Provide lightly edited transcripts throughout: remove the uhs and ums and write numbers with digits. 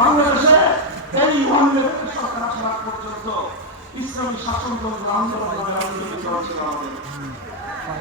বাংলাদেশে এই সরকার আসার পর্যন্ত ইসলামী শাসনতন্ত্র আন্দোলন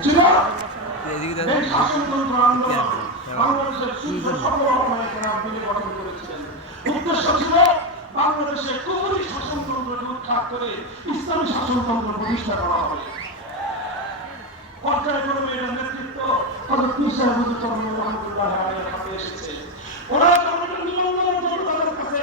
ছিল। এই শাসনতন্ত্র আন্দোলন বাংলাদেশের শীর্ষ মিলে গঠন করেছিলেন। উদ্দেশ্য ছিল বাংলাদেশে কুফরি শাসনতন্ত্রকে উৎখাত করে ইসলামী শাসনতন্ত্র প্রতিষ্ঠা করা হবে। পর্যায়ক্রমে এটার নেতৃত্ব হযরত ঈসা হুজুর রহমাতুল্লাহ আলাইহির হাতে এসেছে। ওরা নিবন্ধনের জন্য তাদের কাছে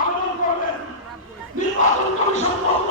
আবেদন করলেন। নির্বাচন কমিশন বলল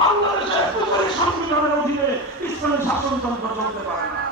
বাংলাদেশের কুফরি সংবিধানের অধীনে ইসলামী শাসনতন্ত্র চলতে পারে না।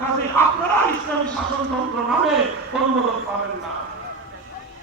কাজে আপনারা ইসলামী শাসনতন্ত্র নামে অনুমোদন পাবেন না।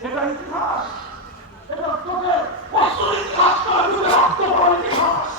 এটা ইতিহাস, এটা তোকে অস্ত্র ইতিহাস রক্ত পড়ার ইতিহাস।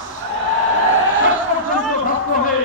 শেষ পর্যন্ত ভক্ত হয়ে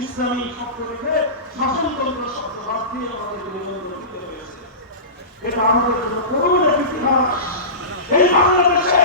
ইসলামী শব্দ রেখে শাসনতন্ত্র শব্দ বাদ দিয়ে আমাদের নিবন্ধন দিতে হয়েছে। এটা আমাদের জন্য করুণ এক ইতিহাস। এই বাংলাদেশে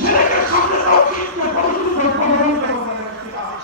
শিরকের সামনে তাওহীদকে পরিশুদ্ধ প্রমাণিত করার ইতিহাস,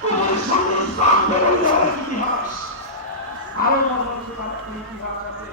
কুফরের সামনে ইসলাম বেরোয় যাওয়ার ইতিহাস। আরো আমাদের ইতিহাস আছে।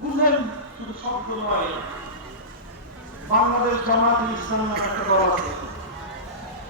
বুঝলেন, শুধু শব্দ নয়, বাংলাদেশ জামায়াতে ইসলামী নামে একটা দল আছে।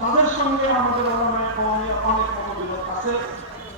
তাদের সঙ্গে আমাদের ওলামায়ে কেরামের অনেক মতবিরোধ আছে।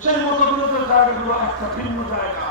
সেই মতবিরোধের জায়গাগুলো একটা ভিন্ন জায়গা,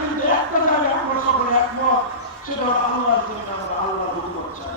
কিন্তু একটা জায়গায় আমরা সকলে একমত, সেটা আল্লাহর জন্য আমরা আল্লাহর হুকুমত চাই।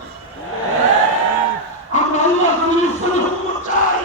আমরা আল্লাহর জন্য ইসলামের হুকুমত চাই।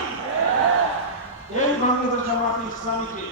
এই বাংলাদেশ জামায়াতে ইসলামীকে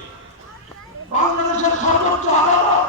বাংলাদেশের সর্বোচ্চ আদালত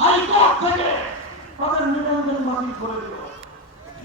হাইকোর্ট থেকে তাদের নিবন্ধন বাতিল করে দিল।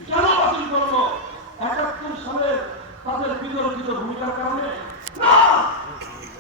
কেন বাতিল করলো? ৭১ সালের তাদের বিতর্কিত ভূমিকার কারণে না,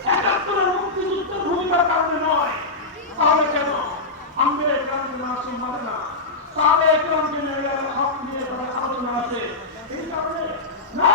৭১ মুক্তিযুদ্ধের ভূমিকার কারণে নয়। তাহলে কেন আম্বের ক্রান্তি মাসুম মানে না, তাহলে ক্রান্তি নেয়ার হক নিয়ে তারা আলোচনা আছে, এই কারণে না,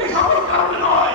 এই সকল কারণে নয়।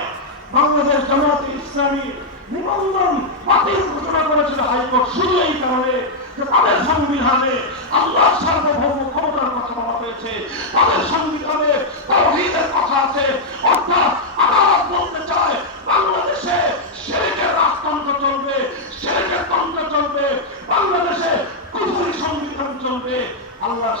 বাংলাদেশ জামায়াতে ইসলামী নিবন্ধন বাতিল ঘোষণা করেছিল হাইকোর্ট শুধু এই কারণে যে তাদের সংবিধানে আল্লাহর সার্বভৌম ক্ষমতার কথা বলা হয়েছে, তাদের সংবিধানে তাওহীদের কথা আছে। অর্থাৎ আদালত বলতে চায় বাংলাদেশে শিরকের রাজতন্ত্র চলবে, শিরকের তন্ত্র চলবে, বাংলাদেশে কুফরি সংবিধান চলবে, আল্লাহর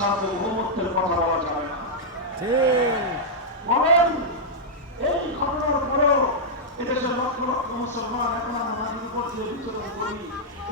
সার্বভৌমত্বের কথা বলা যাবে না। বলেন, এই ঘটনার পরেও এদেশের লক্ষ লক্ষ মুসলমান এখন আমরা উপর দিয়ে বিচরণ করি,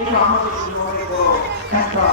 এটা আমাদের জন্য অনেক বড় একটা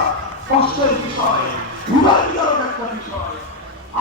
কষ্টের বিষয়, ভুলার একটা বিষয়।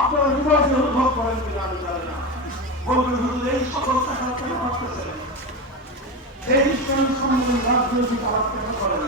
আপনারা হৃদয়কে অনুভব করেন কিনা আমি জানি না। বলবেন হুজুর এই সকল টাকা কেন ভাবতেছেন, এই ইসলামী সম্মেলন রাজনৈতিক আলাপ কেন করেন?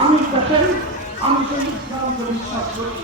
আমি দেখেন, আমি সেই ইসলামকে বিশ্বাস করি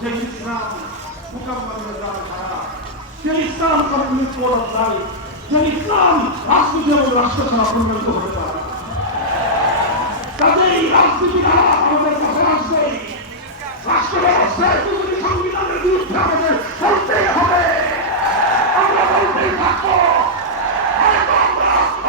যে ইসলাম মুকাম্মালের দ্বারা ছাড়া, যে ইসলাম কখনোই কোরআন নাই, যে ইসলাম রাজনীতি এবং রাষ্ট্র ছাড়া প্রমাণিত হতে পারে না। কাজেই রাজনীতি আমাদের কাছে আসবে, রাষ্ট্র ব্যবস্থায় কুফরি সংবিধানের বিরুদ্ধে আমাদের বলতেই হবে, আমরা বলতেই থাকবো।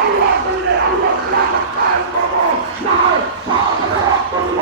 আল্লাহ বললে আল্লাহ খেলাফত কায়েম করবো, না হয় সাহায্যে রক্ত দিব,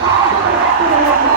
সাহায্যে রক্ত দেব।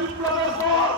বিপ্লবের পর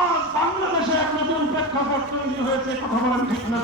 আজ বাংলাদেশে এক নতুন প্রেক্ষাপট তৈরি হয়েছে, কথা বলেন ঠিক না?